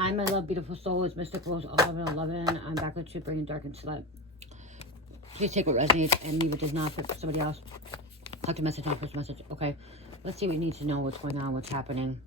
Hi, my love, beautiful soul. It's Mystical 1111. I'm back with you, bringing dark and slut. Please take what resonates and leave what does not fit for somebody else. Collect a message on first message. Okay, let's see what you need to know. What's going on? What's happening?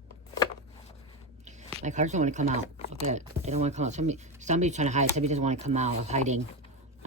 My cards don't want to come out. Look at it. They don't want to come out. Somebody's trying to hide. Somebody doesn't want to come out of hiding.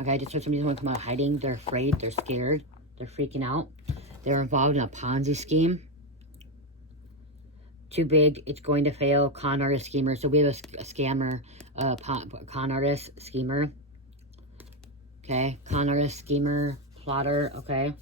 Okay, I just heard somebody doesn't want to come out of hiding. They're afraid. They're scared. They're freaking out. They're involved in a Ponzi scheme. Too big, it's going to fail. Con artist, schemer. So we have a scammer, con artist, schemer. Okay, con artist, schemer, plotter. Okay,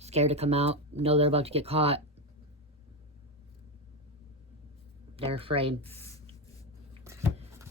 scared to come out. Know they're about to get caught. They're afraid.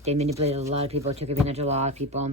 They manipulated a lot of people, took advantage of a lot of people.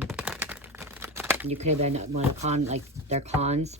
You could have been one of their cons.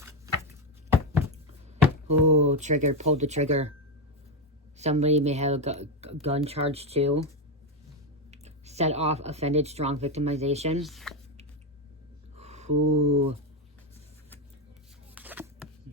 Ooh, trigger, pulled the trigger. Somebody may have a gun charge too. Set off, offended, strong victimization. Ooh.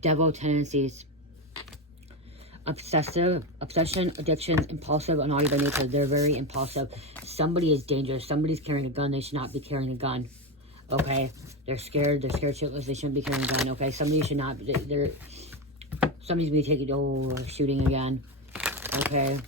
Devil tendencies. Obsession, addictions, impulsive, and naughty by nature. They're very impulsive. Somebody is dangerous. Somebody's carrying a gun. They should not be carrying a gun. Okay? They're scared. They're scared shitless. They shouldn't be carrying a gun. Okay? Somebody should not. Somebody's going to take it. Oh, shooting again. Okay.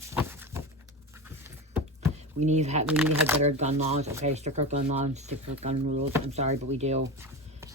We need to have better gun laws. Okay? Stricter gun laws. Stricter gun rules. I'm sorry, but we do.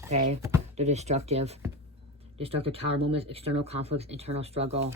Okay? They're destructive. Destructive tower moments. External conflicts. Internal struggle.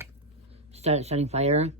Setting fire.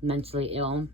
Mentally ill.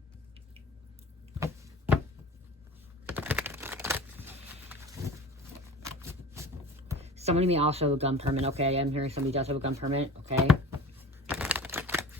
Somebody may also have a gun permit. Okay, I'm hearing somebody does have a gun permit. Okay.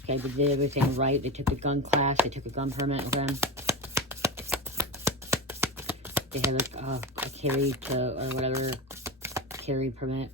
Okay, they did everything right. They took the gun class. They took a gun permit. Okay. They have a carry or whatever carry permit.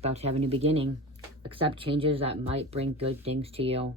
About to have a new beginning. Accept changes that might bring good things to you.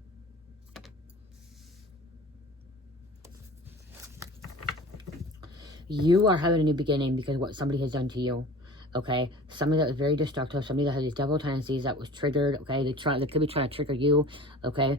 You are having a new beginning because of what somebody has done to you. Okay, somebody that was very destructive, somebody that had these devil tendencies that was triggered. Okay, they could be trying to trigger you. Okay,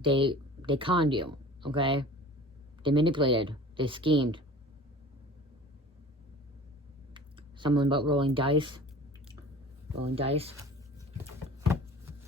they conned you. Okay, they manipulated, they schemed. Someone about rolling dice. Rolling dice.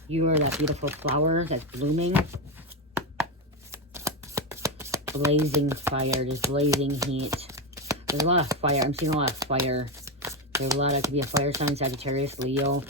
You are that beautiful flower that's blooming. Blazing fire, just blazing heat. There's a lot of fire. I'm seeing a lot of fire. There's a lot of, could be a fire sign, Sagittarius, Leo,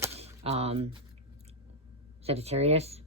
Sagittarius,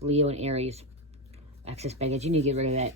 Leo, and Aries. Excess baggage. You need to get rid of it.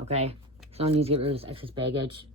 Okay? Someone needs to get rid of this excess baggage.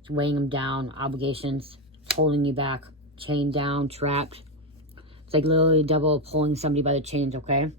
It's weighing them down. Obligations. It's holding you back. Chained down. Trapped. It's like literally devil pulling somebody by the chains, okay?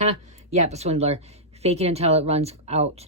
Huh? Yep, a swindler. Fake it until it runs out.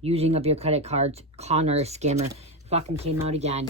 Using up your credit cards. Conner, scammer. Fucking came out again.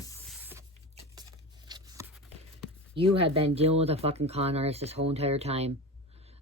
You have been dealing with a fucking con artist this whole entire time.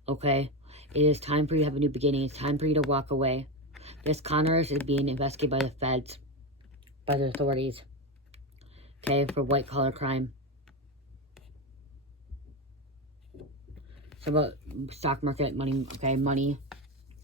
Okay? It is time for you to have a new beginning. It's time for you to walk away. This con artist is being investigated by the feds. By the authorities. Okay? For white collar crime. So about stock market, money, okay? Money.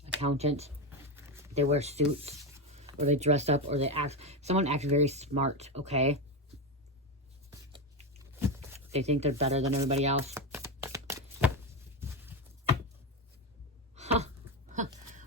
Accountants. They wear suits. Or they dress up. Or they act. Someone acts very smart. Okay? They think they're better than everybody else. Huh.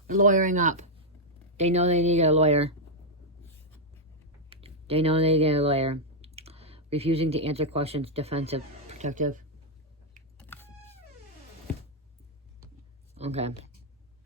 Lawyering up. They know they need a lawyer. They know they need a lawyer. Refusing to answer questions. Defensive. Protective. Okay.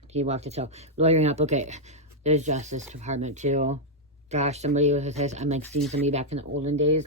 He walked it. So, lawyering up. Okay. There's Justice Department too. Gosh, somebody with this. I'm like seeing somebody back in the olden days.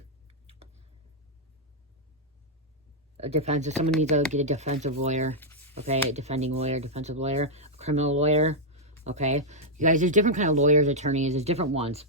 A defensive, someone needs to get a defensive lawyer, okay, a defending lawyer, defensive lawyer, a criminal lawyer, okay. You guys, there's different kind of lawyers, attorneys, there's different ones,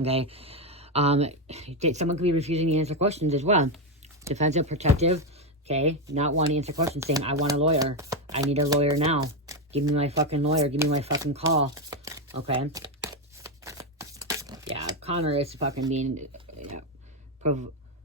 okay. Someone could be refusing to answer questions as well. Defensive, protective, okay, not wanting to answer questions, saying, I want a lawyer, I need a lawyer now, give me my fucking lawyer, give me my fucking call, okay. Yeah, Connor is fucking being,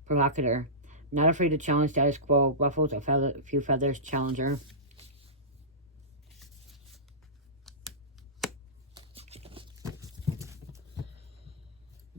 provocateur. Not afraid to challenge status quo. Ruffles a few feathers. Challenger.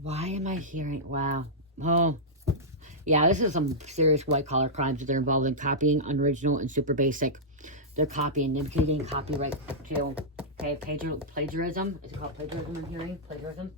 Why am I hearing? Wow. Oh, yeah, this is some serious white-collar crimes that they're involved in. Copying, unoriginal, and super basic. They're copying, imitating, copyright, too. Okay, plagiarism. Is it called plagiarism I'm hearing? Plagiarism?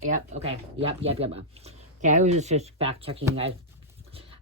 Yep, okay. Yep. Okay, I was just fact-checking, guys.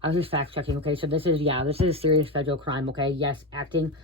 I was just fact-checking, okay? So this is serious federal crime, okay? Yes, acting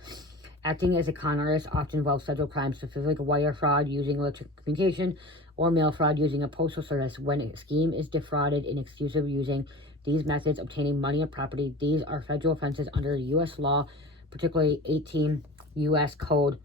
as a con artist often involves federal crimes, specifically wire fraud using electronic communication or mail fraud using a postal service. When a scheme is defrauded in excuse of using these methods, obtaining money or property, these are federal offenses under U.S. law, particularly 18 U.S. Code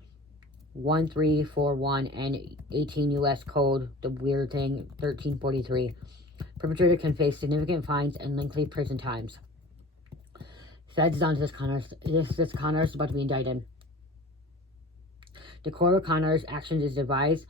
1341 and 18 U.S. Code, the weird thing, 1343. Perpetrator can face significant fines and lengthy prison times. Feds on this con artist. This con artist is about to be indicted. The core of con artist actions is devise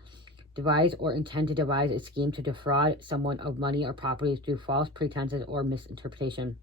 or intend to devise a scheme to defraud someone of money or property through false pretenses or misinterpretation.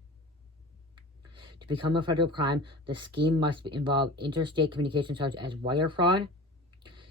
To become a federal crime, the scheme must involve interstate communication such as wire fraud,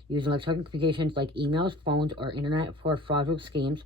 using electronic communications like emails, phones, or internet for fraudulent schemes,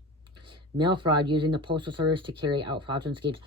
mail fraud using the postal service to carry out fraudulent schemes.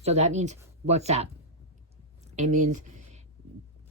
So that means, what's that? It means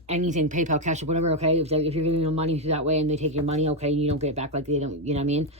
anything, PayPal, Cash, whatever, okay? If you're giving them money through that way and they take your money, okay, you don't get it back, like they don't, you know what I mean?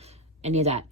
Any of that.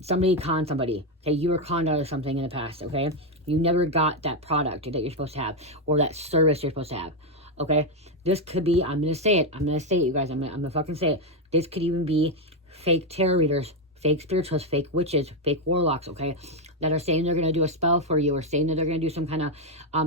Somebody conned somebody, okay? You were conned out of something in the past, okay? You never got that product that you're supposed to have or that service you're supposed to have, okay? This could be, I'm going to say it, you guys. I'm gonna fucking say it. This could even be fake tarot readers, fake spiritualists, fake witches, fake warlocks, okay? That are saying they're going to do a spell for you or saying that they're going to do some kind of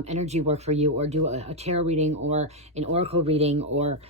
energy work for you or do a tarot reading or an oracle reading or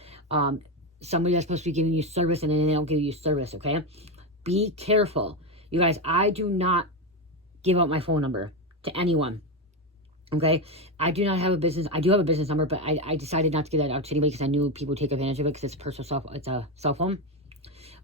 somebody that's supposed to be giving you service and then they don't give you service, okay? Be careful. You guys, I do not give out my phone number to anyone, okay? I do not have a business. I do have a business number, but I decided not to give that out to anybody because I knew people would take advantage of it because it's a cell phone.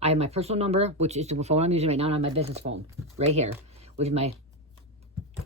I have my personal number, which is the phone I'm using right now, and I have my business phone right here, which is my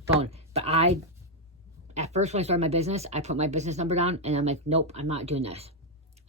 phone. But at first when I started my business, I put my business number down, and I'm like, nope, I'm not doing this.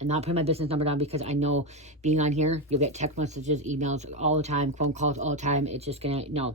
I'm not putting my business number down because I know being on here, you'll get text messages, emails all the time, phone calls all the time. It's just gonna, no.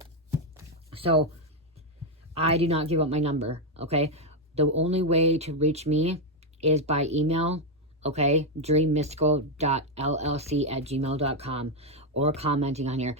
So I do not give up my number, okay? The only way to reach me is by email, okay? dreammystical.llc@gmail.com or commenting on here.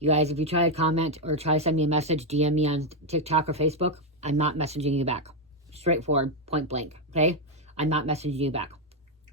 You guys, if you try to comment or try to send me a message, DM me on TikTok or Facebook, I'm not messaging you back. Straightforward, point blank, okay? I'm not messaging you back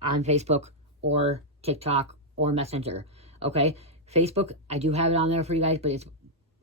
on Facebook or TikTok or Messenger, okay? Facebook, I do have it on there for you guys, but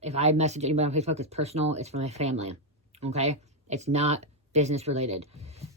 if I message anybody on Facebook, it's personal, it's for my family, okay? It's not business related.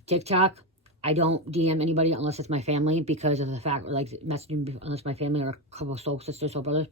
TikTok, I don't DM anybody unless it's my family because of the fact, or like messaging unless my family or a couple of soul sisters, soul brothers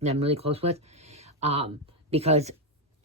that I'm really close with, because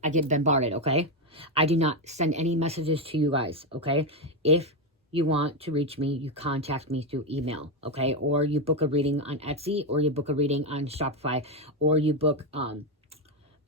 I get bombarded, okay? I do not send any messages to you guys, okay? If you want to reach me, you contact me through email, okay? Or you book a reading on Etsy, or you book a reading on Shopify, or you book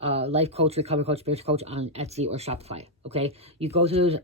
life coach, recovery coach, spiritual coach on Etsy or Shopify, okay? You go to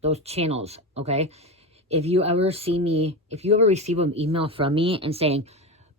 those channels, okay? If you ever receive an email from me and saying,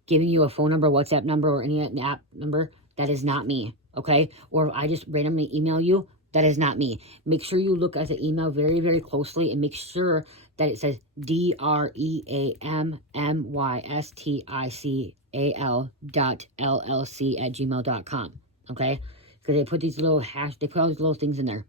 giving you a phone number, WhatsApp number, or any app number, that is not me, okay? Or if I just randomly email you, that is not me. Make sure you look at the email very, very closely and make sure that it says DREAMMYSTICAL.LLC@gmail.com, okay? Because they put these little they put all these little things in there,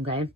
okay?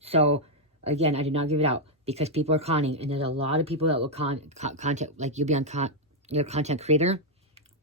So, again, I did not give it out because people are conning, and there's a lot of people that will content, like you'll be on you're a content creator,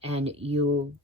and you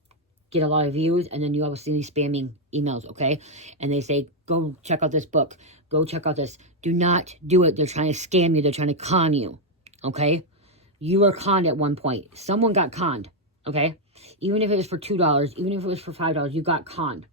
get a lot of views, and then you obviously these spamming emails, okay? And they say, go check out this book. Go check out this. Do not do it. They're trying to scam you. They're trying to con you, okay? You were conned at one point. Someone got conned, okay? Even if it was for $2, even if it was for $5, you got conned,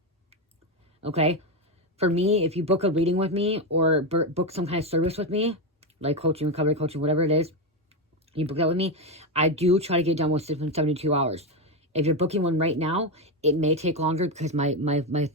okay? For me, if you book a reading with me or book some kind of service with me, like coaching, recovery coaching, whatever it is, you book that with me, I do try to get it done within 72 hours. If you're booking one right now, it may take longer because my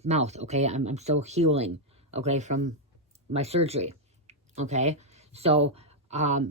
mouth, okay? I'm still healing, okay, from my surgery, okay? So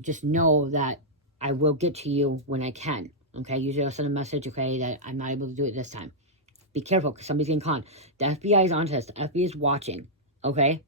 just know that I will get to you when I can, okay? Usually I'll send a message, okay, that I'm not able to do it this time. Be careful because somebody's getting conned. The FBI is on to us. The FBI is watching, okay?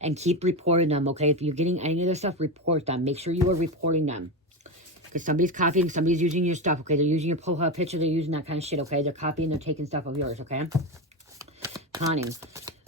And keep reporting them, okay? If you're getting any of this stuff, report them. Make sure you are reporting them. Because somebody's copying, somebody's using your stuff, okay? They're using your profile picture, they're using that kind of shit, okay? They're copying, they're taking stuff of yours, okay? Conning,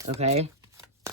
okay?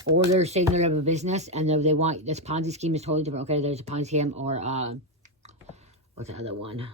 Or they're saying they have a business and they want, this Ponzi scheme is totally different, okay? There's a Ponzi scheme or, what's the other one?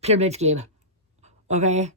Pyramid scheme, okay?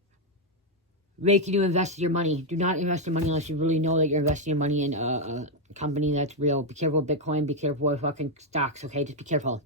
Making you invest your money. Do not invest your money unless you really know that you're investing your money in a company that's real. Be careful with Bitcoin. Be careful with fucking stocks, okay? Just be careful.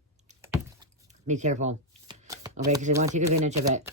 Be careful, okay? Because they want to take advantage of it.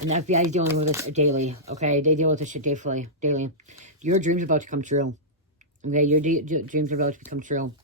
And the FBI is dealing with this daily, okay? They deal with this shit daily. Your dreams are about to come true, okay? Your dreams are about to become true.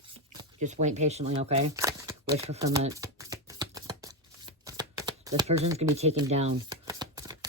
Just wait patiently, okay? Wish fulfillment. This person's going to be taken down.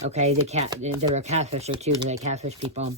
Okay, they're a catfisher too. They catfish people.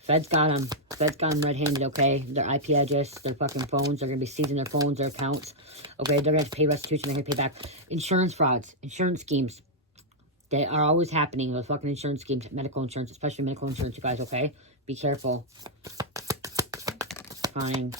Feds got them. Feds got them red-handed, okay? Their IP address, their fucking phones. They're going to be seizing their phones, their accounts. Okay, they're going to have to pay restitution. They're going to pay back. Insurance frauds. Insurance schemes. They are always happening with fucking insurance schemes. Medical insurance, especially medical insurance, you guys, okay? Be careful. Fine.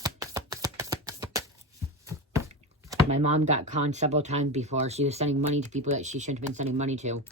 My mom got conned several times before. She was sending money to people that she shouldn't have been sending money to.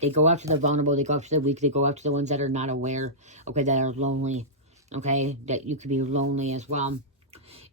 They go after the vulnerable. They go after the weak. They go after the ones that are not aware. Okay, that are lonely. Okay, that you could be lonely as well.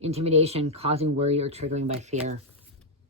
Intimidation, causing worry or triggering by fear.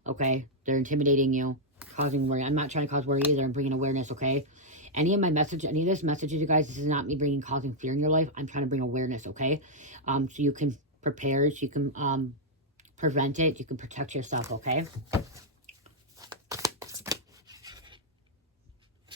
Okay, they're intimidating you, causing worry. I'm not trying to cause worry either. I'm bringing awareness, okay? Any of this messages, you guys, this is not me causing fear in your life. I'm trying to bring awareness, okay? So you can prepare, so you can prevent it, you can protect yourself, okay?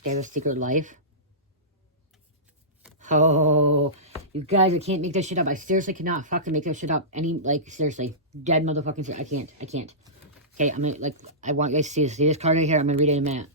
They have a secret life. Oh, you guys, I can't make this shit up. I seriously cannot fucking make this shit up. Seriously. Dead motherfucking serious. I can't. Okay, I'm gonna, I want you guys to see this. See this card right here? I'm gonna read it in a minute.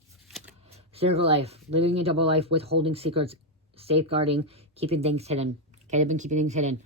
Secret life. Living a double life, withholding secrets, safeguarding, keeping things hidden. Okay, they've been keeping things hidden.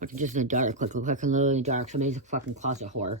Looking just in the dark, looking literally in the dark. Somebody's a fucking closet whore.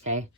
Okay?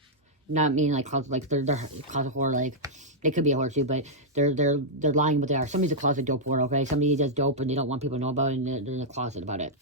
Not mean closet, they're closet whore, they could be a whore too, but they're lying what they are. Somebody's a closet dope whore, okay? Somebody does dope and they don't want people to know about it and they're in the closet about it.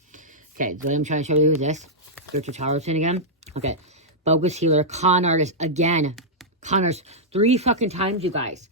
Okay, so I'm trying to show you this. Spiritual Charlatan again. Okay. Bogus healer, con artist, again. Con artist. 3 fucking times, you guys.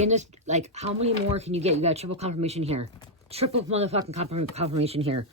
In this, how many more can you get? You got triple confirmation here. Triple motherfucking confirmation here.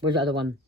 Where's the other one?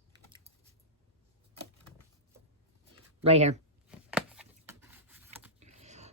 Right here.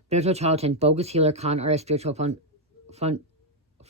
Spiritual charlatan, bogus healer, con artist, spiritual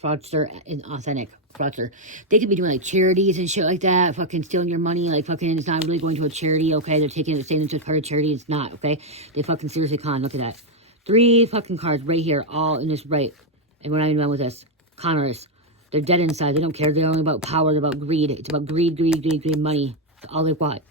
fraudster, and authentic fraudster. They could be doing charities and shit like that, fucking stealing your money, fucking it's not really going to a charity, okay? They're taking it, saying it's just part of charity, it's not, okay? They fucking seriously con, look at that. 3 fucking cards right here, all in this right. And we're not even done with this. Con artists. They're dead inside, they don't care, they're only about power, they're about greed. It's about greed, money. All they want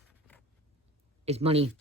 is money.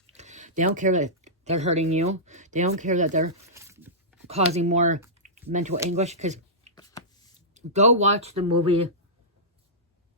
They don't care that they're hurting you. They don't care that they're causing more mental anguish. Because go watch the movie.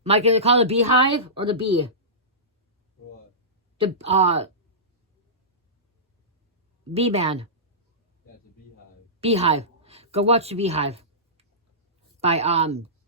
Mike, is it called The Beehive or The Bee? What? The Bee Man. Yeah, it's a beehive. Beehive. Go watch The Beehive. By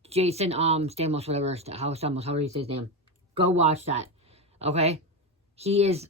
Jason Stamos, whatever, Stamos, however you say his name. Go watch that. Okay? He is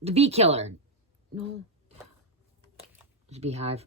the bee killer. No. It's Beehive.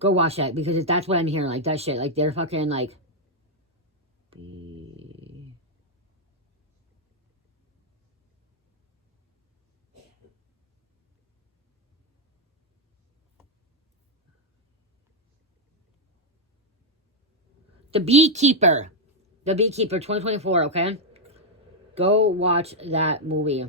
Go watch that because that's what I'm hearing. That shit. They're fucking bee. The Beekeeper. The Beekeeper 2024, okay? Go watch that movie.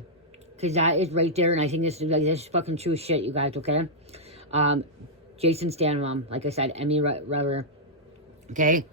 Because that is right there, and I think this is fucking true shit, you guys, okay? Jason Statham, like I said, Emmy Rubber, okay?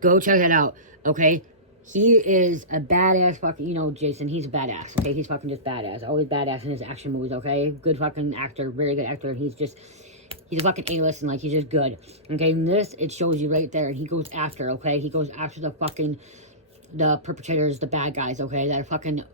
Go check that out, okay? He is a badass fucking, Jason, he's a badass, okay? He's fucking just badass. Always badass in his action movies, okay? Good fucking actor, very good actor. He's just, He's a fucking A-list and like he's just good. Okay, and this, it shows you right there. He goes after, okay? He goes after the perpetrators, the bad guys, okay? That are fucking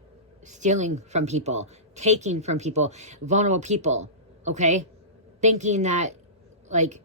stealing from people, taking from people, vulnerable people, okay? Thinking that, like,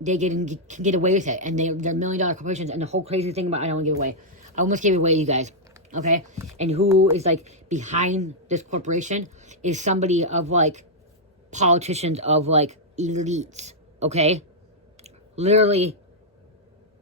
they can get away with it. And they're $1 million corporations. And the whole crazy thing about, I don't want to give away. I almost gave it away, you guys. Okay? And who is, like, behind this corporation is somebody of, like, politicians of, like, elites. Okay? Literally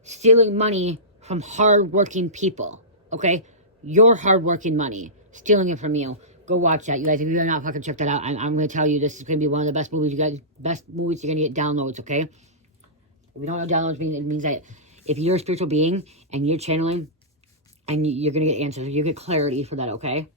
stealing money from hardworking people. Okay? Your hardworking money. Stealing it from you. Go watch that, you guys. If you have not fucking checked that out, I'm going to tell you this is going to be one of the best movies, you guys. Best movies you're going to get downloads, okay? If you don't know what downloads mean, it means that if you're a spiritual being and you're channeling, and you're going to get answers, you get clarity for that, okay?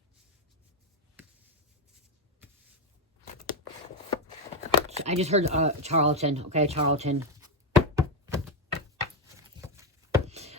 I just heard Charlton, okay? Charlton.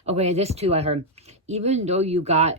Okay, this too I heard. Even though you got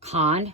conned,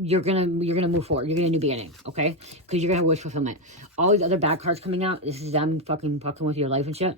you're gonna move forward. You're gonna new beginning, okay? Because you're gonna have wish fulfillment. All these other bad cards coming out, this is them fucking with your life and shit.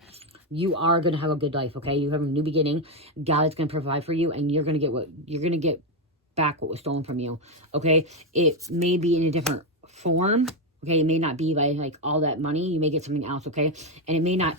You are gonna have a good life, okay? You have a new beginning. God is gonna provide for you, and you're gonna get back what was stolen from you, okay? It may be in a different form, okay? It may not be like all that money. You may get something else, okay? And it may not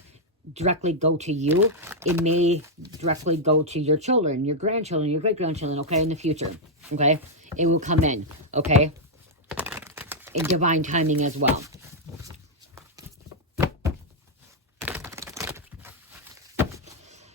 directly go to you. It may directly go to your children, your grandchildren, your great-grandchildren, okay? In the future, okay? It will come in, okay? In divine timing as well.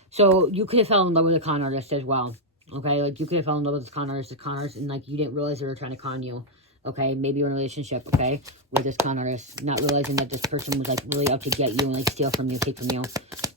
So, you could have fell in love with a con artist as well, okay? Like, you could have fell in love with this con artist, and, like, you didn't realize they were trying to con you, okay? Maybe you're in a relationship, okay? With this con artist, not realizing that this person was, like, really out to get you and, like, steal from you, take from you.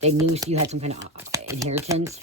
They knew you had some kind of inheritance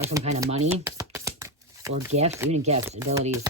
or some kind of money or gifts, even gifts, abilities,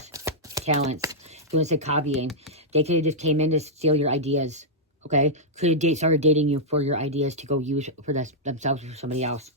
talents. You want to say copying. They could have just came in to steal your ideas, okay? Could have started dating you for your ideas to go use for themselves or for somebody else.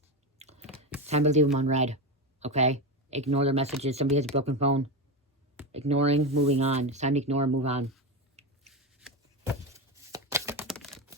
Time to leave them on red, okay? Ignore their messages. Somebody has a broken phone. Ignoring, moving on. It's time to ignore and move on.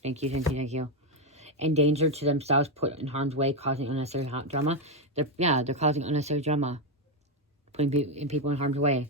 Thank you, thank you, thank you. Endangered to themselves, put in harm's way, causing unnecessary drama. They're causing unnecessary drama. Putting people in harm's way.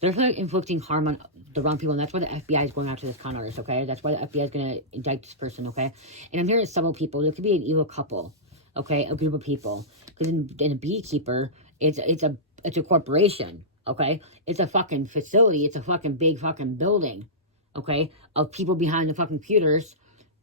They're like inflicting harm on the wrong people, and that's why the FBI is going after this con artist, okay? That's why the FBI is going to indict this person, okay? And I'm hearing several people. There could be an evil couple, okay? A group of people. Because in a beekeeper, it's a corporation, okay? It's a fucking facility. It's a fucking big fucking building, okay? Of people behind the fucking computers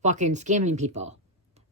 fucking scamming people,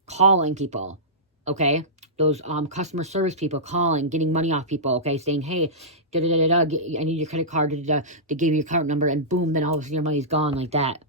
calling people, okay? Those customer service people calling, getting money off people, okay? Saying, hey, I need your credit card, they give you your card number, and boom, then all of a sudden your money's gone like that,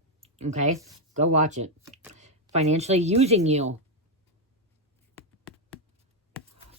okay? Go watch it. Financially using you.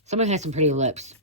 Someone has some pretty lips,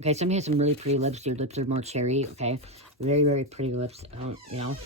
okay? Somebody has some really pretty lips. Your lips are more cherry, okay? Very, very pretty lips, you know?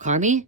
Carmi?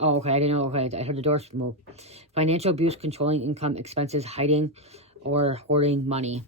Oh, okay, I didn't know. Okay, I heard the doors move. Financial abuse, controlling income, expenses, hiding or hoarding money.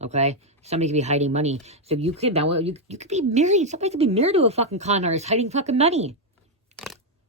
Okay? Somebody could be hiding money. So you could be married. Somebody could be married to a fucking con artist, hiding fucking money.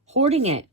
Hoarding it.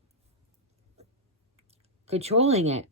Controlling it.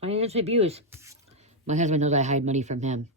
Financial abuse. My husband knows I hide money from him.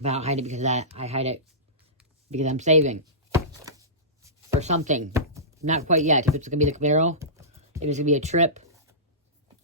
But I don't hide it because of that. I hide it because I'm saving. For something. Not quite yet. If it's going to be the Camaro, if it's going to be a trip,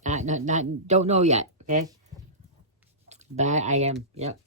don't know yet, okay? But I am, yep.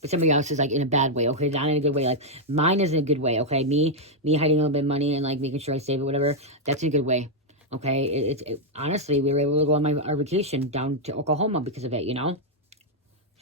But somebody else is, like, in a bad way, okay? Not in a good way. Like, mine is in a good way, okay? Me hiding a little bit of money and, like, making sure I save it, whatever, that's in a good way, okay? Honestly, we were able to go on our vacation down to Oklahoma because of it, you know?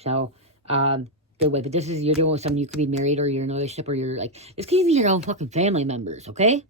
So, good way. But this is, you're doing with someone, you could be married or you're in a relationship or you're, like, this could even be your own fucking family members, okay?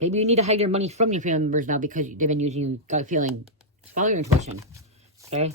Maybe you need to hide your money from your family members now because they've been using you, gut feeling. Follow your intuition. Okay?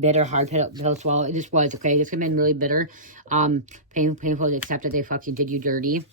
Bitter, hard pill to swallow. This was, okay? This could have been really bitter. Painful to accept that they fucking did you dirty.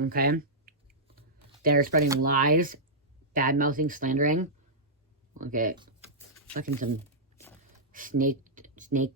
Okay? They're spreading lies, bad-mouthing, slandering. Okay. Fucking some snake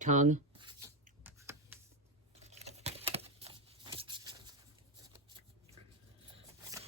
tongue.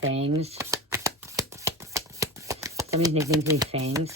Fangs. Somebody's nicknamed me Fangs.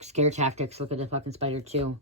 Scare tactics. Look at the fucking spider too.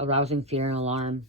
Arousing fear and alarm.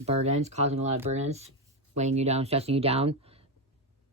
Burdens. Causing a lot of burdens. Weighing you down. Stressing you down.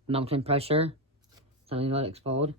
Mountain pressure. Something about explode.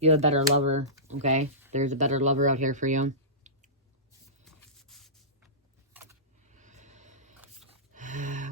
You have a better lover. Okay. There's a better lover out here for you.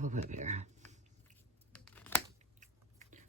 We'll put it here.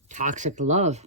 Toxic love.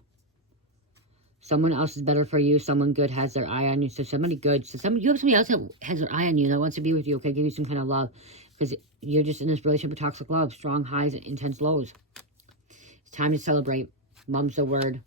Someone else is better for you. Someone good has their eye on you. So somebody good. So you have somebody else that has their eye on you that wants to be with you. Okay, give you some kind of love. Because you're just in this relationship of toxic love. Strong highs and intense lows. It's time to celebrate. Mum's the word.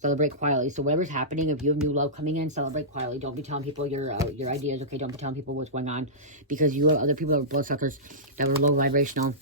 Celebrate quietly. So whatever's happening, if you have new love coming in, celebrate quietly. Don't be telling people your ideas. Okay, don't be telling people what's going on. Because you have other people that are bloodsuckers that were low vibrational.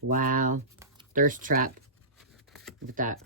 Wow. Thirst trap. Look at that.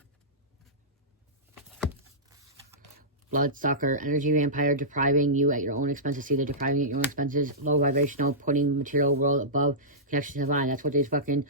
Bloodsucker, energy vampire, depriving you at your own expenses. See, they're depriving you at your own expenses. Low vibrational, putting material world above connection to divine. That's what these fucking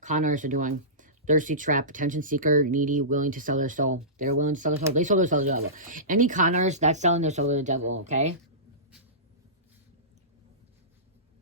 con artists are doing. Thirsty trap, attention seeker, needy, willing to sell their soul. They're willing to sell their soul. They sold their soul to the devil. Any con artist, that's selling their soul to the devil, okay?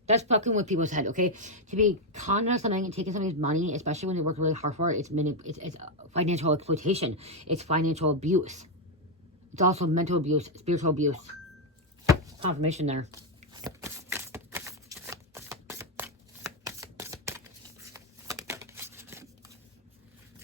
That's fucking with people's head, okay? To be con artist something and taking somebody's money, especially when they work really hard for it, it's financial exploitation. It's financial abuse. It's also mental abuse, spiritual abuse. Confirmation there.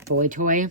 Boy toy.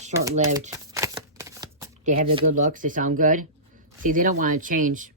Short-lived. They have the good looks. They sound good. See, they don't want to change.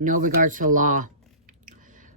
No regards to the law.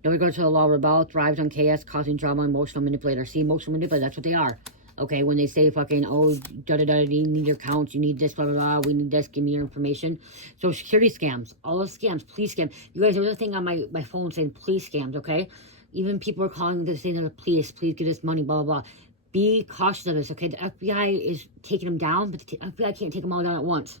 No regard to the law, rebel, thrives on chaos, causing drama, emotional manipulator. See, emotional manipulator, that's what they are. Okay, when they say fucking, oh, da-da-da, you need your accounts, you need this, blah, blah, blah, we need this, give me your information. So security scams, all those scams, please scam. You guys, there was a thing on my phone saying, please scams, okay? Even people are calling to say, please give us money, blah, blah, blah. Be cautious of this, okay? The FBI is taking them down, but the FBI can't take them all down at once,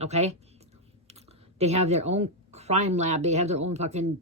okay? They have their own crime lab, they have their own fucking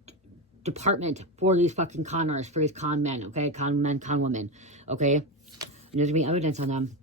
department for these fucking con artists, for these con men, okay? Con men, con women, okay? And there's gonna be evidence on them.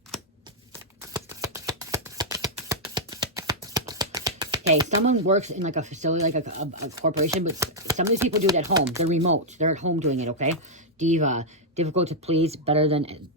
Okay, someone works in like a facility, like a corporation, but some of these people do it at home. They're remote. They're at home doing it, okay? Diva, difficult to please, better than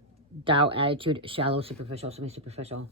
doubt, attitude, shallow, superficial, something superficial.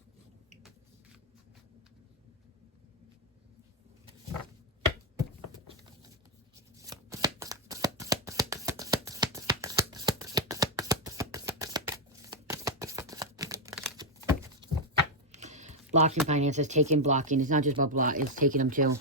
Blocking finances, taking, blocking. It's not just about block, it's taking them too.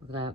Look at that.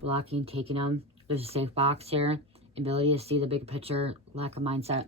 Blocking, taking them. There's a safe box here. Ability to see the big picture. Lack of mindset.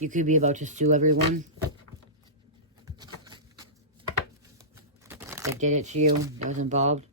You could be about to sue everyone that did it to you, that was involved.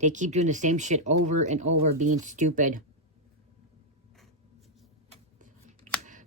They keep doing the same shit over and over, being stupid.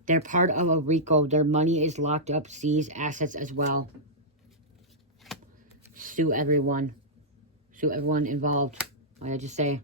They're part of a RICO. Their money is locked up, seized, assets as well. Sue everyone. Sue everyone involved. What did I just say?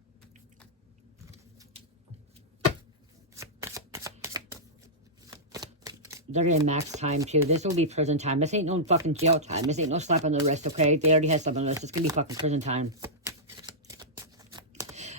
They're getting max time too. This will be prison time. This ain't no fucking jail time. This ain't no slap on the wrist, okay? They already had slap on the wrist. It's gonna be fucking prison time.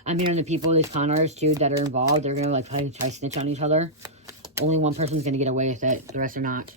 I'm hearing the people, these con artists too, that are involved, they're gonna like try to snitch on each other. Only one person's gonna get away with it. The rest are not.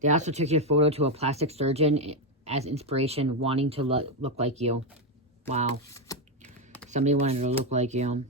They also took your photo to a plastic surgeon as inspiration, wanting to look like you. Wow. Somebody wanted to look like you.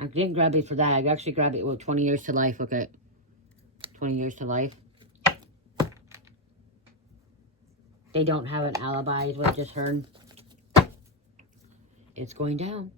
I didn't grab it for that. I actually grabbed it, well, 20 years to life. Look at 20 years to life. They don't have an alibi, is what I just heard. It's going down.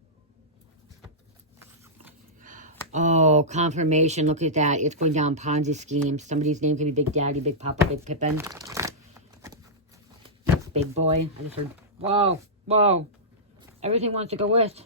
Oh, confirmation. Look at that. It's going down. Ponzi scheme. Somebody's name could be Big Daddy, Big Papa, Big Pippin. Big Boy. I just heard, whoa, whoa. Everything wants to go with.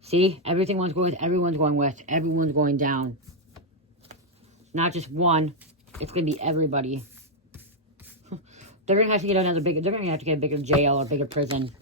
See? Everything wants to go with. Everyone's going with. Everyone's going down. Not just one. It's going to be everybody. They're going to have to get another bigger, they're going to have to get a bigger jail or bigger prison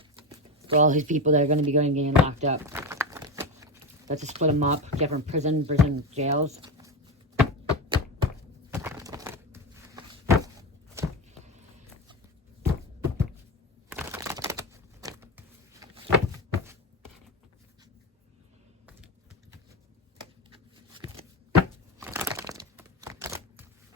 for all these people that are going to be going and getting locked up. Let's just split them up. Different prison jails.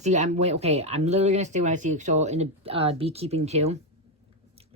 See, I'm literally going to say what I see. So, in the beekeeping, too,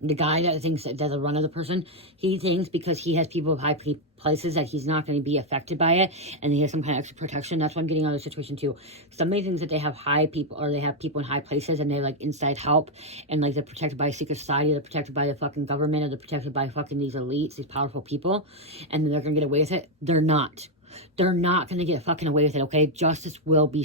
the guy that thinks that does a run of the person, he thinks because he has people of high places that he's not going to be affected by it, and he has some kind of extra protection. That's what I'm getting out of the situation, too. Somebody thinks that they have high people, or they have people in high places, and they have, like, inside help, and, like, they're protected by a secret society, they're protected by the fucking government, or they're protected by fucking these elites, these powerful people, and they're going to get away with it. They're not. They're not going to get fucking away with it, okay? Justice will be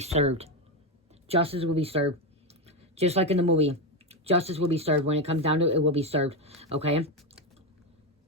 served. Justice will be served. Just like in the movie. Justice will be served. When it comes down to it, it will be served. Okay?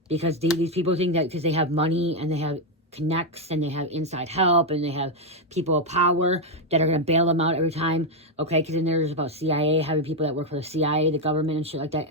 Because these people think that because they have money and they have connects and they have inside help and they have people of power that are going to bail them out every time. Okay? Because then there's about CIA, having people that work for the CIA, the government and shit like that.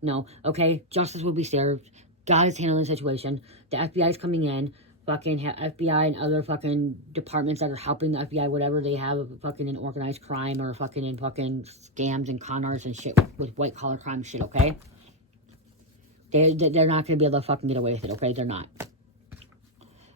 No. Okay? Justice will be served. God is handling the situation. The FBI is coming in. Fucking FBI and other fucking departments that are helping the FBI, whatever they have, fucking in organized crime or fucking in fucking scams and con artists and shit with white collar crime shit, okay? They're not going to be able to fucking get away with it, okay? They're not.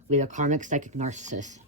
We have a karmic psychic narcissist.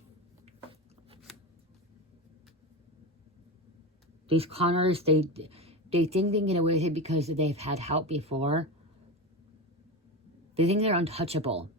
These con artists, they think they can get away with it because they've had help before. They think they're untouchable.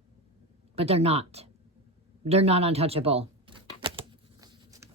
But they're not. They're not untouchable.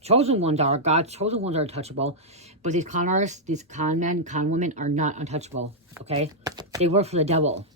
Chosen ones are. God's chosen ones are untouchable. But these con artists, these con men, con women are not untouchable. Okay? They work for the devil.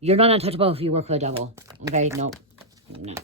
You're not untouchable if you work for the devil. Okay? Nope. No.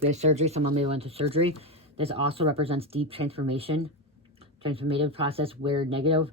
We have surgery. Someone may went to surgery. This also represents deep transformation. Transformative process where negative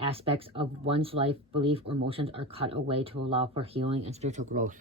aspects of one's life, belief, or emotions are cut away to allow for healing and spiritual growth.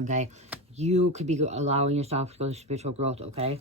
Okay? You could be allowing yourself to go to spiritual growth, okay?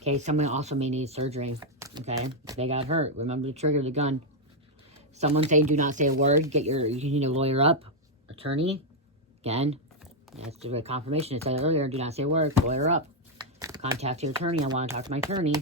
Okay, someone also may need surgery, okay? If they got hurt, remember to trigger the gun. Someone saying do not say a word, you need a lawyer up, attorney. Again, that's the confirmation. It said earlier, do not say a word, lawyer up. Contact your attorney, I want to talk to my attorney.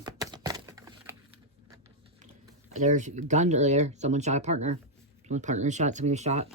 There's guns earlier. Someone shot a partner. Someone's partner shot. Somebody was shot.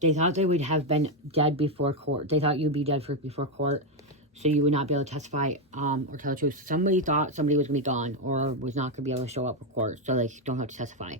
They thought they would have been dead before court. They thought you'd be dead before court, so you would not be able to testify or tell the truth. Somebody thought somebody was going to be gone or was not going to be able to show up for court, so they don't have to testify.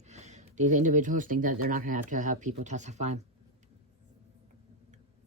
These individuals think that they're not going to have people testify.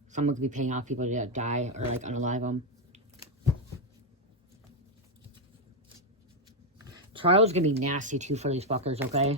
Someone could be paying off people to die or like unalive them. Trial's gonna be nasty too for these fuckers, okay?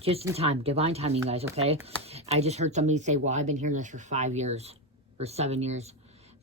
Just in time. Divine timing, guys, okay? I just heard somebody say, well, I've been hearing this for 5 years. Or 7 years.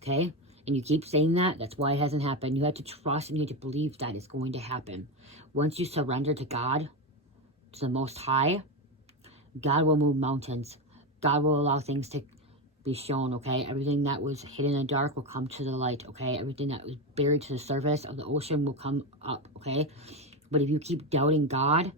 Okay? And you keep saying that. That's why it hasn't happened. You have to trust and you have to believe that it's going to happen. Once you surrender to God, to the Most High, God will move mountains. God will allow things to be shown, okay? Everything that was hidden in the dark will come to the light, okay? Everything that was buried to the surface of the ocean will come up, okay? But if you keep doubting God,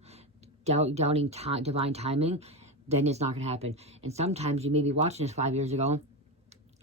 doubting divine timing, then it's not going to happen. And sometimes you may be watching this 5 years ago,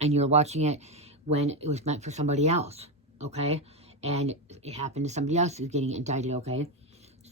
and you were watching it when it was meant for somebody else, okay? And it happened to somebody else who's getting indicted, okay?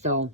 So,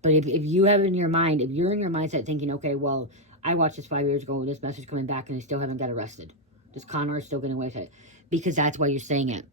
but if you have in your mind, if you're in your mindset thinking, okay, well, I watched this 5 years ago, this message coming back, and they still haven't got arrested. This con artist still getting away with it. Because that's why you're saying it.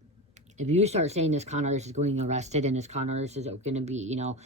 If you start saying this con artist is going arrested and this con artist is going to be, you know,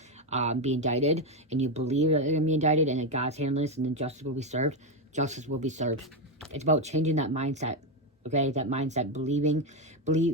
be indicted, and you believe that they're going to be indicted and that God's handling this and then justice will be served, justice will be served. It's about changing that mindset, okay? That mindset,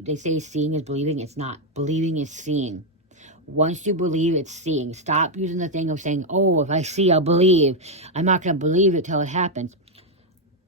they say seeing is believing. It's not. Believing is seeing. Once you believe, it's seeing. Stop using the thing of saying, oh, if I see, I'll believe. I'm not going to believe it till it happens.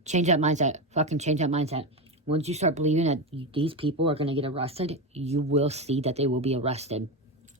Change that mindset. Fucking change that mindset. Once you start believing that these people are going to get arrested, you will see that they will be arrested.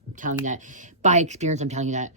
I'm telling you that. By experience, I'm telling you that.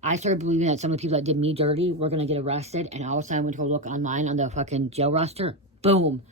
I started believing that some of the people that did me dirty were going to get arrested, and all of a sudden I went to go look online on the fucking jail roster. Boom.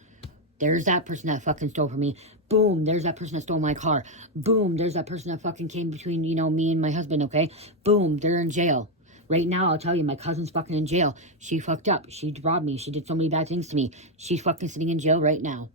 There's that person that fucking stole from me. Boom. There's that person that stole my car. Boom. There's that person that fucking came between, you know, me and my husband, okay? Boom. They're in jail. Right now, I'll tell you, my cousin's fucking in jail. She fucked up. She robbed me. She did so many bad things to me. She's fucking sitting in jail right now.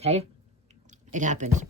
Okay? It happens.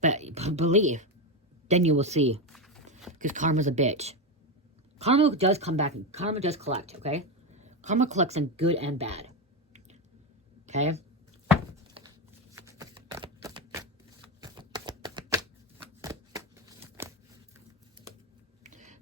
But believe. Then you will see. Because karma's a bitch. Karma does come back. Karma does collect, okay? Karma collects in good and bad. Okay?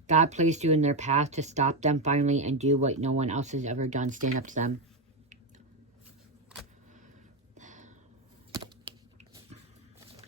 God placed you in their path to stop them finally and do what no one else has ever done. Stand up to them.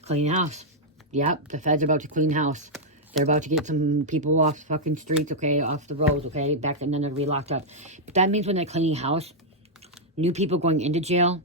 Clean house. Yep, the feds are about to clean house. They're about to get some people off fucking streets, okay? Off the roads, okay? Back, and then they'll be locked up. But that means when they're cleaning house, new people going into jail,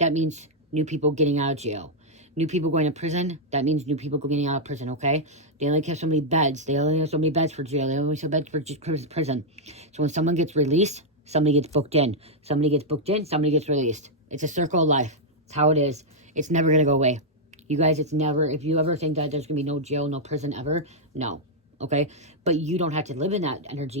that means new people getting out of jail. New people going to prison, that means new people getting out of prison, okay? They only have so many beds. They only have so many beds for jail. They only have so many beds for prison. So when someone gets released, somebody gets booked in. Somebody gets booked in, somebody gets released. It's a circle of life. It's how it is. It's never going to go away. You guys, it's never, if you ever think that there's going to be no jail, no prison ever, no, okay? But you don't have to live in that energy.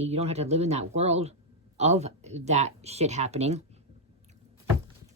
You don't have to live in that world of that shit happening.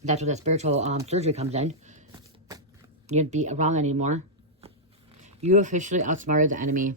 That's where that spiritual surgery comes in. You don't be around anymore. You officially outsmarted the enemy.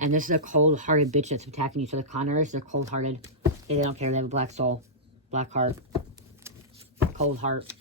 And this is a cold-hearted bitch that's attacking you. So the con artists, they're cold-hearted. They don't care. They have a black soul. Black heart. Cold heart.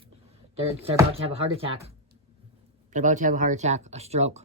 They're about to have a heart attack. They're about to have a heart attack. A stroke.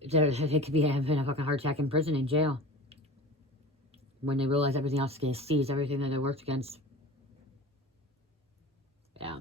They could be having a fucking heart attack in prison, in jail. When they realize everything else is going to seize, everything that they worked against. Yeah.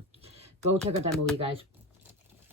Go check out that movie, guys.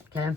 Okay?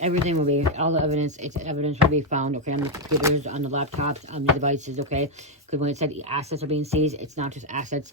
Everything will be, all the evidence, evidence will be found, okay, on the computers, on the laptops, on the devices, okay? Because when it said the assets are being seized, it's not just assets,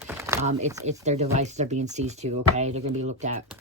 it's their devices are being seized too, okay? They're going to be looked at.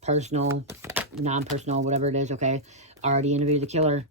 Personal, non-personal, whatever it is, okay? Already interviewed the killer.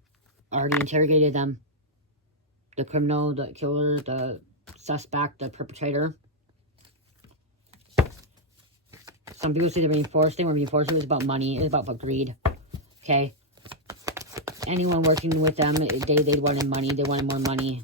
Already interrogated them. The criminal, the killer, the suspect, the perpetrator. Some people say they're being forced. They weren't being forced. It was about money. It was about greed. Okay? Anyone working with them, they wanted money. They wanted more money.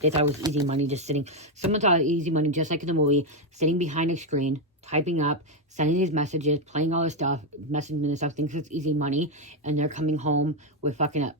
They thought it was easy money just sitting. Someone thought easy money just like in the movie. Sitting behind a screen, typing up, sending these messages, playing all this stuff, messaging this stuff, thinks it's easy money. And they're coming home with fucking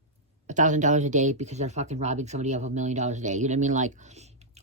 $1,000 a day because they're fucking robbing somebody of $1 million a day. You know what I mean? Like,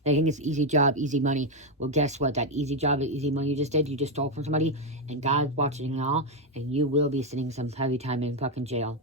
they think it's easy job, easy money. Well, guess what? That easy job, easy money you just did, you just stole from somebody, and God's watching it all, and you will be sitting some heavy time in fucking jail.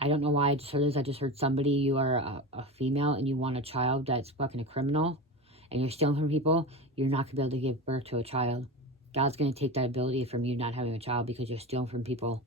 I don't know why I just heard this. I just heard somebody, you are a female, and you want a child that's fucking a criminal, and you're stealing from people, you're not going to be able to give birth to a child. God's going to take that ability from you not having a child because you're stealing from people.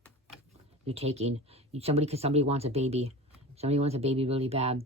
You're taking. Somebody wants a baby. Somebody wants a baby really bad.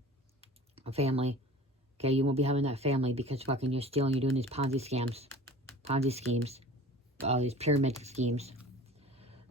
A family. Okay, you won't be having that family because fucking you're stealing, you're doing these Ponzi scams. Ponzi schemes. These pyramid schemes.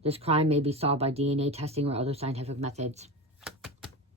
This crime may be solved by DNA testing or other scientific methods.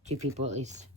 2 people at least.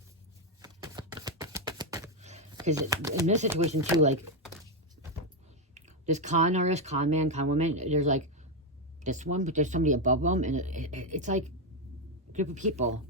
Because in this situation too, like, this con artist, con man, con woman, there's like this one, but there's somebody above them, and it's like a group of people.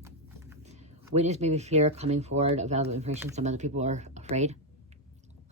Witness maybe fear coming forward of valuable information. Some other people are afraid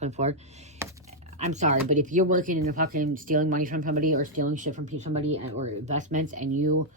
coming forward. I'm sorry, but if you're working in a fucking stealing money from somebody or stealing shit from somebody or investments and you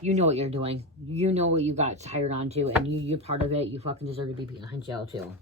know what you're doing. You know what you got hired onto and you're part of it. You fucking deserve to be behind jail too.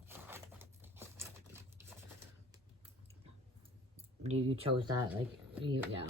You chose that. Like, yeah.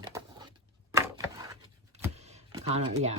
Connor, yeah.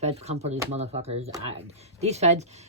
Feds come for these motherfuckers.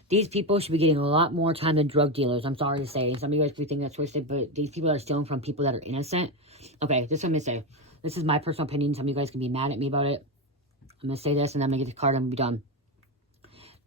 These people should be getting a lot more time than drug dealers. I'm sorry to say. Some of you guys could think that's twisted, but these people are stealing from people that are innocent. Okay, this is what I'm going to say. This is my personal opinion. Some of you guys can be mad at me about it. I'm going to say this, and then I'm going to get the card, and I'm going to be done.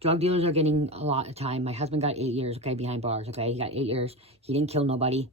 Drug dealers are getting a lot of time. My husband got 8 years, okay, behind bars, okay? He got 8 years. He didn't kill nobody.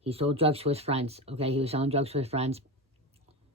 He sold drugs to his friends, okay? He was selling drugs to his friends.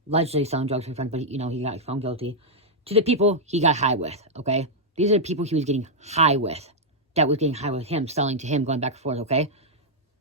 Allegedly selling drugs to his friends, but, he got found guilty. To the people he got high with, okay? These are the people he was getting high with. That was getting high with him, selling to him, going back and forth, okay?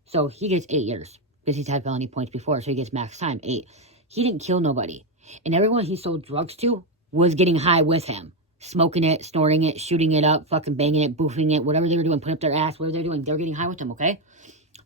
So he gets 8 years because he's had felony points before, so he gets max time, 8. He didn't kill nobody. And everyone he sold drugs to was getting high with him. Smoking it, snorting it, shooting it up, fucking banging it, boofing it, whatever they were doing, putting up their ass, whatever they were doing, they're getting high with him, okay?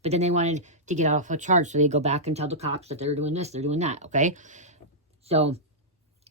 But then they wanted to get off a charge, so they go back and tell the cops that they're doing this, they're doing that, okay? So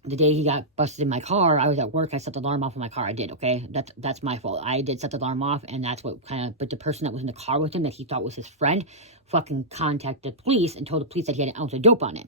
the day he got busted in my car, I was at work. I set the alarm off in my car. I did, okay? That's my fault. I did set the alarm off, and that's what kind of... But the person that was in the car with him that he thought was his friend fucking contacted the police and told the police that he had an ounce of dope on him,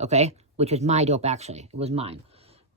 okay? Which was my dope, actually. It was mine.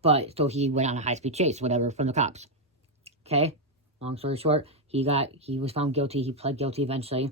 But, so he went on a high-speed chase, whatever, from the cops, okay? Long story short, he was found guilty. He pled guilty eventually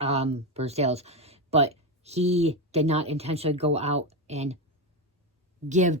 for sales. But he did not intentionally go out and give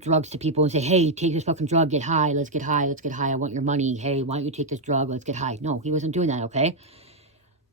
drugs to people and say, hey, take this fucking drug, get high, let's get high, I want your money, hey, why don't you take this drug, let's get high. No, he wasn't doing that, okay?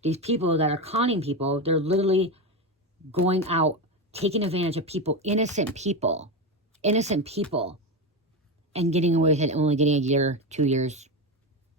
These people that are conning people, they're literally going out, taking advantage of people, innocent people, and getting away with it, only getting a year, 2 years,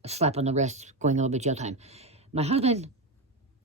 a slap on the wrist, going a little bit jail time. My husband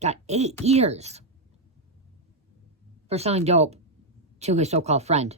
got 8 years for selling dope to his so-called friend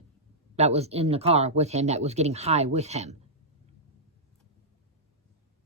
that was in the car with him, that was getting high with him.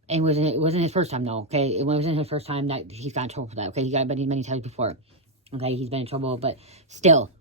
And it wasn't his first time, though, okay? It wasn't his first time that he's got in trouble for that, okay? He got many times before, okay? He's been in trouble, but still,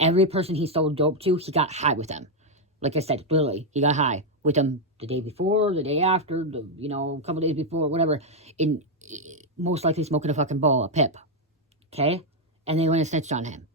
every person he sold dope to, he got high with them. Like I said, literally, he got high with them the day before, the day after, a couple days before, whatever, in most likely smoking a fucking bowl, a pip, okay? And they went and snitched on him.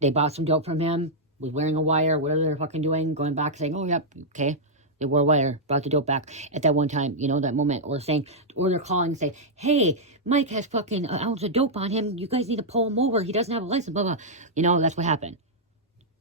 They bought some dope from him, was wearing a wire, whatever they're fucking doing, going back saying, oh, yep, okay, they wore a wire, brought the dope back at that one time, that moment, or they're calling and say, hey, Mike has fucking an ounce of dope on him, you guys need to pull him over, he doesn't have a license, blah, blah, that's what happened.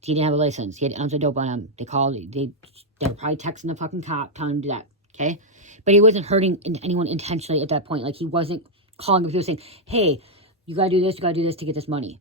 He didn't have a license, he had an ounce of dope on him, they were probably texting the fucking cop, telling him to do that, okay, but he wasn't hurting anyone intentionally at that point, like he wasn't calling them, he was saying, hey, you gotta do this to get this money.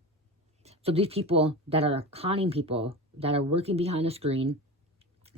So these people that are conning people, that are working behind the screen,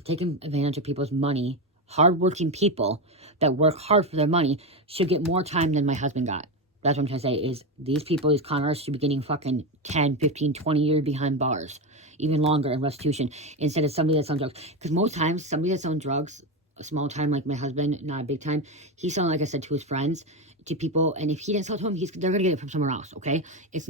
taking advantage of people's money, hardworking people that work hard for their money, should get more time than my husband got. That's what I'm trying to say, is these people, these con artists, should be getting fucking 10, 15, 20 years behind bars. Even longer in restitution, instead of somebody that's on drugs. Because most times, somebody that's on drugs, a small time like my husband, not a big time, he's selling, like I said, to his friends, to people, and if he didn't sell to them, they're going to get it from somewhere else, okay? It's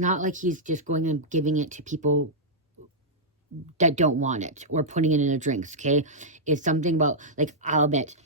not like he's just going and giving it to people that don't want it, or putting it in their drinks, okay? It's something about, like, I'll admit,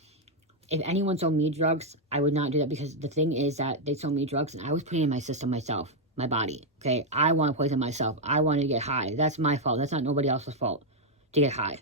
if anyone sold me drugs, I would not do that, because the thing is that they sold me drugs, and I was putting it in my system myself, my body, okay? I want to poison myself. I wanted to get high. That's my fault. That's not nobody else's fault to get high,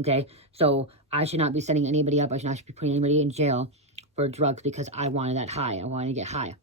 okay? So I should not be setting anybody up. I should not be putting anybody in jail for drugs because I wanted that high. I wanted to get high.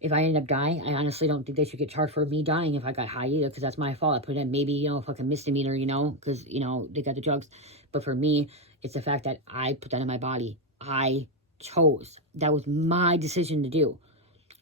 If I end up dying, I honestly don't think they should get charged for me dying if I got high either, because that's my fault. I put in maybe, a fucking misdemeanor, because, they got the drugs. But for me, it's the fact that I put that in my body. I chose. That was my decision to do.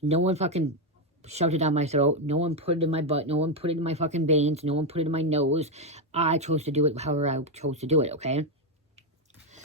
No one fucking shoved it down my throat. No one put it in my butt. No one put it in my fucking veins. No one put it in my nose. I chose to do it however I chose to do it, okay?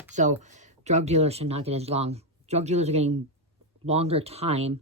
So, drug dealers should not get as long. Drug dealers are getting longer time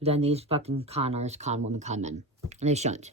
than these fucking con artists, con women, con men. And they shouldn't.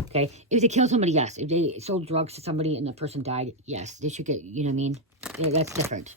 Okay? If they kill somebody, yes. If they sold drugs to somebody and the person died, yes. They should get, you know what I mean? Yeah, that's different.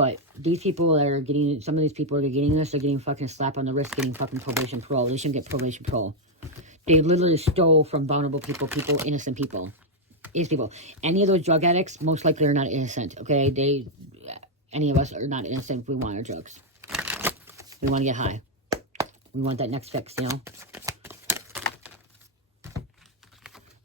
But these people that are getting, some of these people that are getting this, they're getting fucking slap on the wrist, getting fucking probation parole. They shouldn't get probation parole. They literally stole from vulnerable people, innocent people. People. Any of those drug addicts, most likely are not innocent, okay? Any of us are not innocent if we want our drugs. We want to get high. We want that next fix, you know?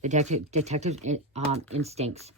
Detective instincts.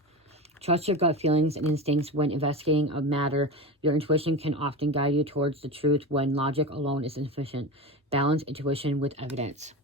Trust your gut feelings and instincts when investigating a matter. Your intuition can often guide you towards the truth when logic alone is insufficient. Balance intuition with evidence.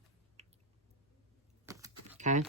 Okay?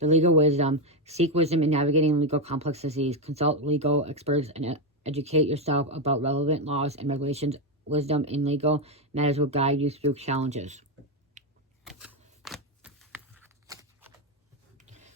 The legal wisdom. Seek wisdom in navigating legal complexities. Consult legal experts and educate yourself about relevant laws and regulations. Wisdom in legal matters will guide you through challenges.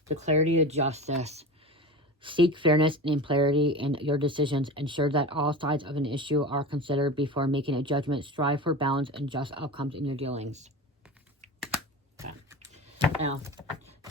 The clarity of justice. Seek fairness and clarity in your decisions. Ensure that all sides of an issue are considered before making a judgment. Strive for balance and just outcomes in your dealings. Okay. Now,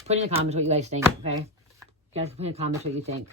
put in the comments what you guys think, okay? You guys put in the comments what you think.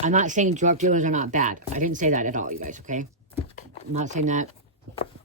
I'm not saying drug dealers are not bad. I didn't say that at all, you guys, okay? I'm not saying that.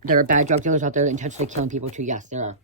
There are bad drug dealers out there intentionally killing people too. Yes, there are.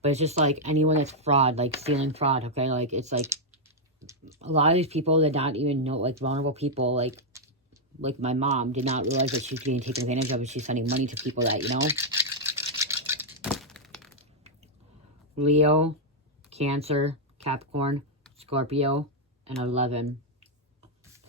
But it's just like anyone that's fraud, like stealing fraud, okay? Like, it's like a lot of these people that don't even know, like vulnerable people, like my mom did not realize that she's getting taken advantage of and she's sending money to people that, you know? Leo, Cancer, Capricorn, Scorpio, and 11.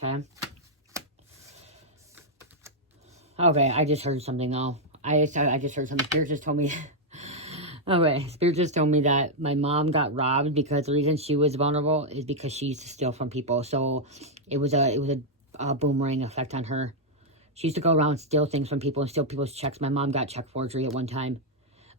Okay? Okay, I just heard something though. I just heard something. Spirit just told me. Okay, Spirit just told me that my mom got robbed because the reason she was vulnerable is because she used to steal from people. So it was a boomerang effect on her. She used to go around and steal things from people and steal people's checks. My mom got check forgery at one time.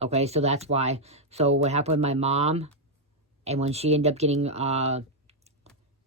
Okay, so that's why. So what happened with my mom, and when she ended up getting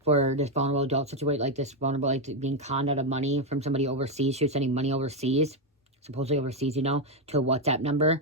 for this vulnerable adult situation, like this vulnerable, like being conned out of money from somebody overseas. She was sending money overseas, supposedly overseas, you know, to a WhatsApp number.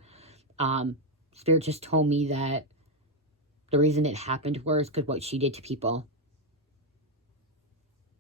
Spirit just told me that the reason it happened to her is because what she did to people.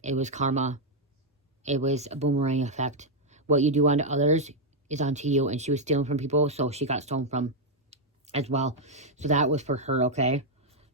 It was karma. It was a boomerang effect. What you do unto others is unto you. And she was stealing from people, so she got stolen from as well. So that was for her, okay?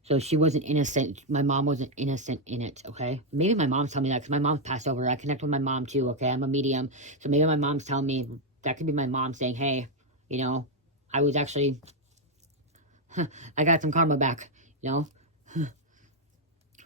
So she wasn't innocent. My mom wasn't innocent in it, okay? Maybe my mom's telling me that because my mom's passed over. I connect with my mom too, okay? I'm a medium. So maybe my mom's telling me, that could be my mom saying, hey, you know, I was actually, I got some karma back, you know?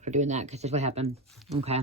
For doing that, because this is what happened. Okay.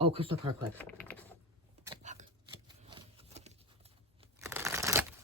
Oh, crystal card quick. Fuck.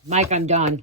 Mike, I'm done.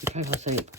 You try to fall asleep.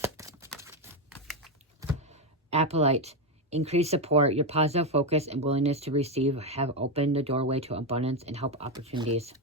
Appolite. Increase support. Your positive focus and willingness to receive have opened the doorway to abundance and help opportunities.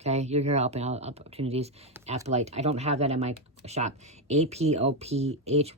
Okay, you're here helping out opportunities. Appolite. I don't have that in my shop. APOPHYLLITE.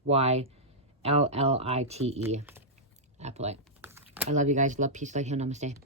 Appolite. I love you guys. Love, peace, light, heal, namaste.